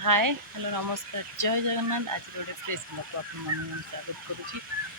Hi hello नमस्कार जय जगन्नाथ। आज गोटे फ्रेश ब्लॉग आप स्वागत करुँची।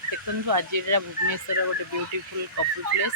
देखो आज यहाँ भुवनेश्वर गोटे ब्यूटीफुल कपल प्लेस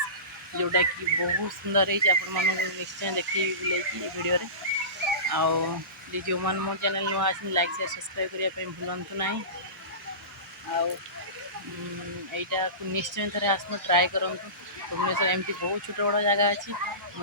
जोटा कि बहुत सुंदर है। आपण निश्चय देखिए बुलाई वीडियो रे जो मैंने मो चैनल नुआ आस लाइक शेयर सब्सक्राइब करने भूलु ना। आईटा निश्चय थे आसन ट्राए करूँ। भुवनेश्वर एमती बहुत छोट बड़ जगह अच्छी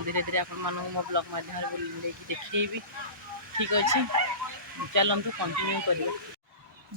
धीरे धीरे आपण मो ब्लॉग माध्यम देखी ठीक अच्छे चलतु कंटिन्यू कर।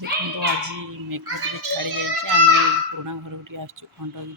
देखो आज मेघ टे छाड़ी जाइए आम पुराणा घर गोटे आसचु खंडगिरी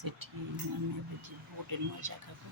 से गोटे नुआ जगह को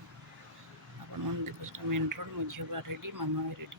आप देखो मेन रोड मो झील पूरा रेडी मामा भी रेडी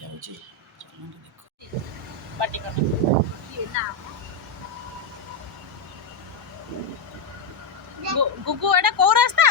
जाऊँ चलते देख पाटी गुगु एटा कौ रास्ता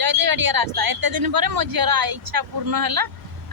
जयदेवाड़िया रास्ता एत दिन पर मो झीर इच्छा पूर्ण है।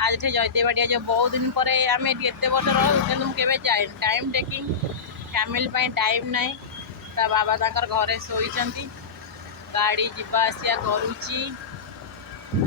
आज जयदेवाड़िया जो बहुत दिन पर आम एत वर्ष रहूँ मुझे जाए टाइम टेकिंग फैमिली टाइम ना ता बाबा तांकर घरे शोइचंती गाड़ी जीवा आसिया करुची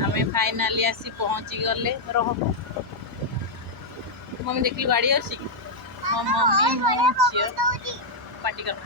आम फाइनाली आसी पहुँची गले रह मम्मी देखी गाड़ी अच्छी मो मम्मी मो झील पाटी कर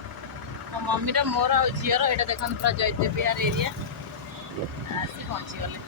मो मम्मी मोर झीर यहाँ देखते पूरा जयदेवियार एरिया आसी पहुँची गले।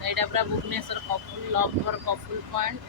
यहाँ पूरा Bhubaneswar couple lover couple point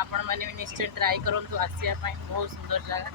आपण मैंने भी निश्चय ट्राए करूँ आसापी बहुत सुंदर जगह।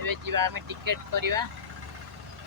एवं जी आम टिकेट करवा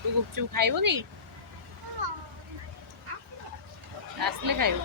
तू गुपचुप खाइब कि आसले खाइब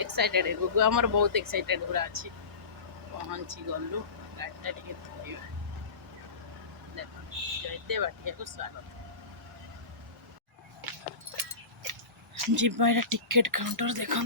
एक्साइटेड है गुगु आमर बहुत एक्साइटेड पूरा अच्छी पहुँची गलु गाड़ीटा टे धोइबा देख जयदेवाटिया को स्वागत जीवा टिकेट काउंटर देखो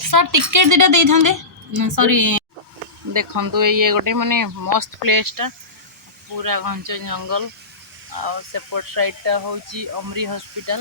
सर टिकेट दीटा दे था सॉरी देखो ये गोटे माने मस्त प्लेसटा पूरा घंच जंगल आसेपट साइडटा हूँ अमरी हॉस्पिटल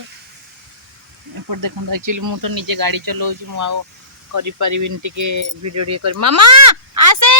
एपट देखो एक्चुअली मु तो निजे गाड़ी चलाऊँ मुझे करिपारिबिन टिके वीडियो टिके कर मामा आसे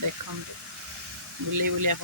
देखो बुले बुले आप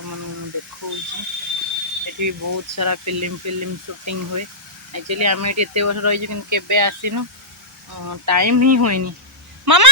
देखा ये बहुत सारा फिल्म शूटिंग हुए। एक्चुअली आम ये एत वर्ष रही कि आसीनु टाइम ही हुए मामा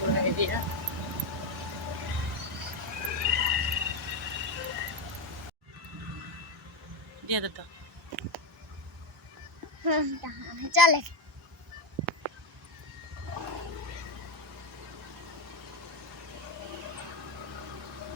पूरा एरिया दिया तो चले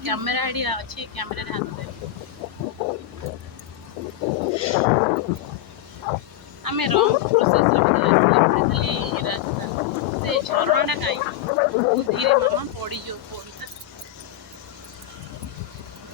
कैमेरा आईडी अच्छी कैमेरा रे हाथ दे आम रंग प्रोसेस रास्ता से झरणाटा कहीं धीरे मामा पड़ी जो पड़ता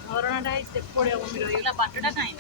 झरणाटा से पड़े मम्मी रहीगला बाटटा कहीं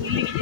बुलिकी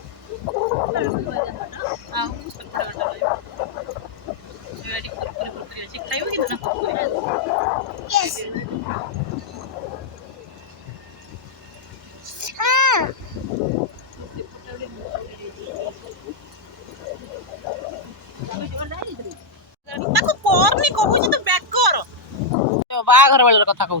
बाघर बेलर कथा कहू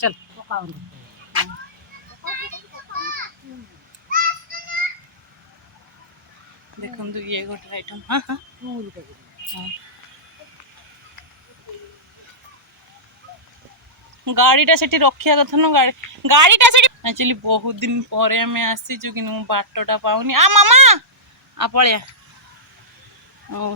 चल देखो ये गोटे आइटम हाँ हाँ गाड़ीटा से रखा कथा न गाड़ीटा से एक्चुअली बहुत दिन पर आम आसीचु कि बाटटा पाऊनी आ मामा आ पलिया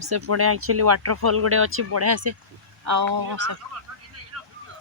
सेपटे एक्चुअली वाटरफॉल गोटे अच्छी बढ़िया से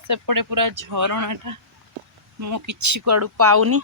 सेपटे पूरा झरणाटा मु किछि कुआडू पाऊनी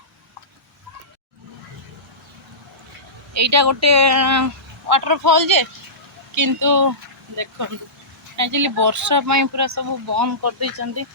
एटा गोटे वाटरफॉल जे किंतु देखो एक्चुअली वर्षा पूरा सब बंद कर देइचंती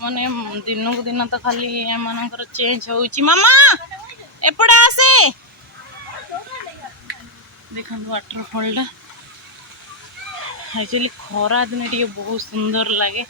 माने दिन को दिन तो खाली एमानकर चेंज होउची मामा एपड़ा आसे देखो वाटरफॉल एक्चुअली खरा दिन टे बहुत सुंदर लगे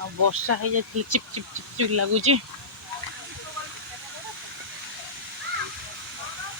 आ वर्षा हो जाए चिप चिप चिप चिप लगुच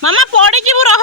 मामा पड़ी जीव रह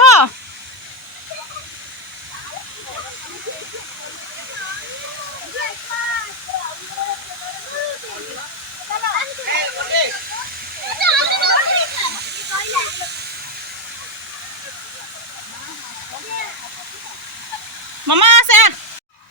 मामा आसे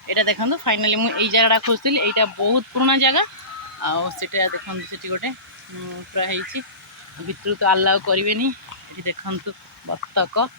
एटा देखो फाइनाली मुझे जगह खोजती यहाँ बहुत पुराना जगह आटा देखो से गोटे पूरा भितर तो अलाउ करेंगे ये देखु बतक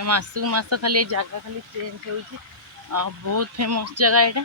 मासक मास खाली जगह खाली चेंज हो बहुत फेमस जगह यहाँ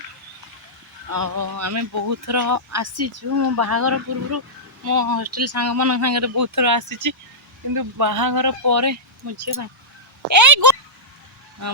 आम बहुत थर आसीचु मो बाहागर पूर्व मो हॉस्टल सांग मान सागर बहुत थर आसी कि बाहागर पर मो झील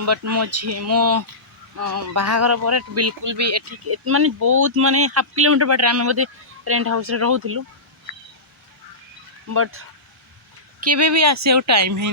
बट मो झी मो बाहागर पर बिल्कुल भी एठी माने बहुत माने हाफ किलोमीटर बाटे आम बोधे रेंट हाउस रे रहूलु बट केबे भी आसे टाइम है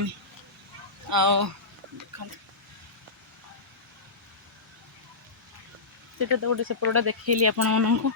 सेटा तो गोटे सेपटा देखली आपण मानू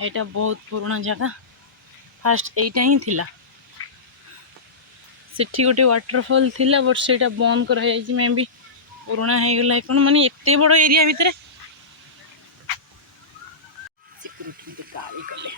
यहाँ बहुत पुराना जगह फास्ट यहीटा ही थिला सेठी गोटे वाटरफॉल थिला बट सेटा बंद कर मे भी पुराना हो गला कौन माने एते बड़ एरिया भितर सिक्यूरिटी भी गाड़ी कले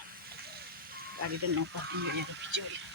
गाड़ी न पार्किंग एरिया रखी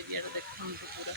एरिया देखो पूरा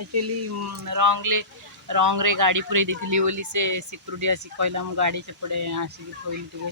एक्चुअली रंग रे गाड़ी पूरे देती बोली से सिक्यूरिटी आसी कहला मो गाड़ी सेपटे आसिक थोड़ी टे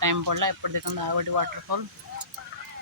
टाइम पड़ा एपटे देखो आ गए वाटरफॉल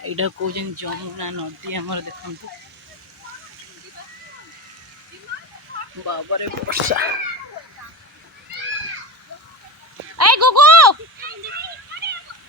यहाँ कौन जमुना नदी आमर देखु बाबा वर्षा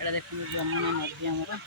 एटा देख जमुना नदी आमर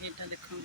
ये देखो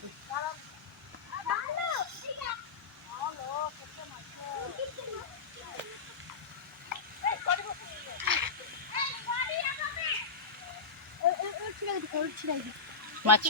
माछ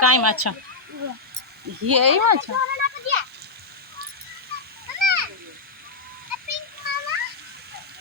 काई माछ ये माछ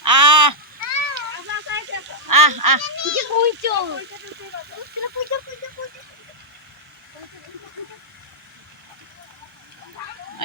आ आ आ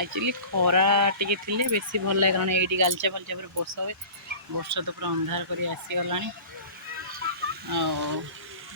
एक्चुअली खरा टी थी बेसी भल लगे कारण ये गालचा फालचा पर वर्षा हुए वर्षा तो पूरा अंधार कर आसीगला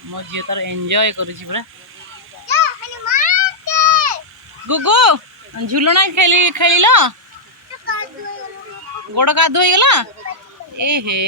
मो झी तार एंजॉय करुची पूरा गुगु झुलना खेली खेल गोड़ कादु हो गला ए हे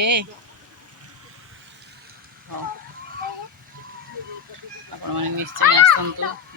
आपण माने निश्चय आसतु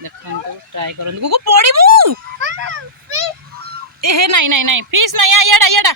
देखु ट्राए करूँ गुगु पड़ू ए हे नहीं नहीं नहीं फिश नहीं याडा याडा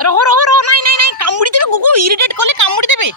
रहो रहो रहो नहीं नहीं नहीं कामुड़ी देबे गुगु इरिटेट कले कामुड़ी देबे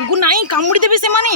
गुगु नहीं कामुड़ी देबे से माने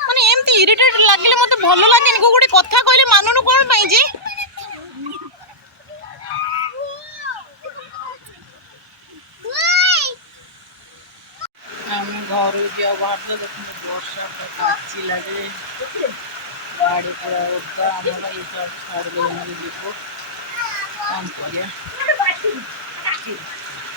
माने एमती इरिटेट लागले मते भलो लागेनी गुगु गोटे कथा कहले मानुनु कोन पई जे घर जा बाहर तो देखो वर्षा काची लगे गाड़ी पूरा ओदा आमर ये छाड़ दे जीव कम कर यहाँ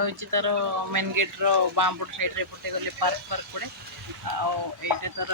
हूँ तार मेन गेट बामपट साइड पटे गले पार्क फार्क पड़े आईटे तार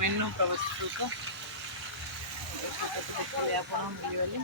मेनू प्रवेश शुल्क देखिए आप बुझीगले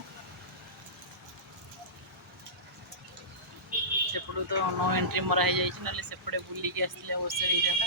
सेपटू तो नो एंट्री मरा ही जाइए ना सेपटे बुलिकी आसते अवश्य होता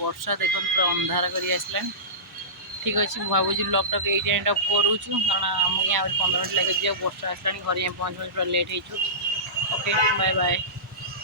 वर्षा देखो पूरा अंधार कर आसला ठीक अच्छे मुझे भावुँ ब्लॉगटा को ये एंड अप करूँ कारण आम यहाँ 15 मिनट लगे वर्षा आसला घर पहुँच पूरा लेट हो okay bye bye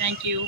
thank you.